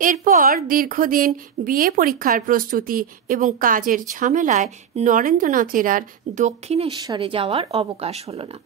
এরপর দীর্ঘদিন বিয়ে পরীক্ষার প্রস্তুতি এবং কাজের ঝামেলায় নরেন্দ্রনাথের আর দক্ষিণেশ্বরে যাওয়ার অবকাশ হলো না।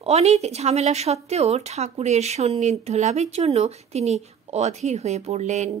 অনেক ঝামেলা সত্ত্বেও ঠাকুরের সান্নিধ্য লাভের জন্য তিনি অধীর হয়ে পড়লেন।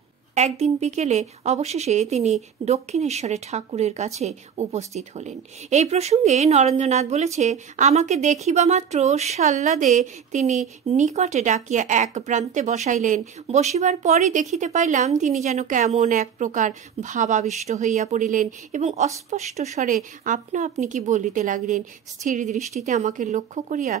একদিন বিকেলে অবশেষে তিনি দক্ষিণেশ্বরে ঠাকুরের কাছে উপস্থিত হলেন। এই প্রসঙ্গে নরেন্দ্রনাথ বলেছে, আমাকে দেখিবা মাত্র সাল্লাদে তিনি নিকটে ডাকিয়া এক প্রান্তে বসাইলেন। বসিবার পরই দেখিতে পাইলাম তিনি যেন কেমন এক প্রকার ভাবাবিষ্ট হইয়া পড়িলেন এবং অস্পষ্ট স্বরে আপনা আপনি কি বলিতে লাগিলেন। স্থির দৃষ্টিতে আমাকে লক্ষ্য করিয়া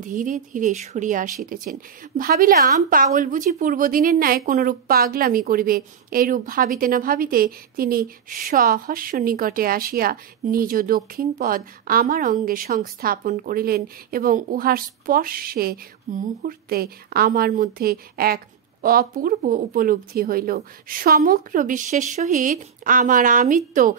ধীরে ধীরে সরিয়া আসিতেছেন। ভাবিলাম পাগল বুঝি পূর্বদিনের ন্যায় কোনরূপ পাগলামি করিবে। এইরূপ ভাবিতে না ভাবিতে তিনি সহস্য নিকটে আসিয়া নিজ দক্ষিণ পদ আমার অঙ্গে সংস্থাপন করিলেন এবং উহার স্পর্শে মুহূর্তে আমার মধ্যে এক অপূর্ব উপলব্ধি হইল। সমগ্র বিশ্বের সহিত আমার আমিত্ব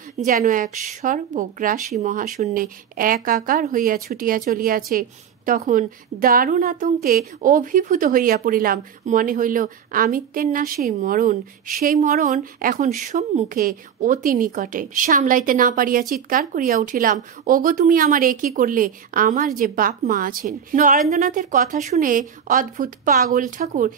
যেন এক সর্বগ্রাসী মহাশূন্যে একাকার হইয়া ছুটিয়া চলিয়াছে। তখন দারুণ আতঙ্কে অভিভূত হইয়া পড়িলাম। মনে হইল আমিত্বের নাশেই মরণ, সেই মরণ এখন সম্মুখে, অতি নিকটে। সামলাইতে না পারিয়া চিৎকার করিয়া উঠিলাম, ওগো তুমি আমার এ কি করলে? আমার যে বাপ মা আছেন। নরেন্দ্রনাথের কথা শুনে অদ্ভুত পাগল ঠাকুর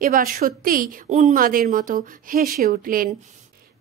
এবার সত্যিই উন্মাদের মতো হেসে উঠলেন।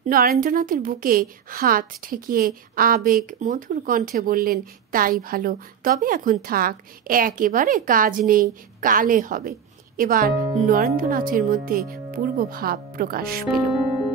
নরেন্দ্রনাথের বুকে হাত ঠেকিয়ে আবেগ মধুর কণ্ঠে বললেন, তাই ভালো, তবে এখন থাক, একেবারে কাজ নেই, কালে হবে। এবার নরেন্দ্রনাথের মধ্যে পূর্বভাব প্রকাশ পেল।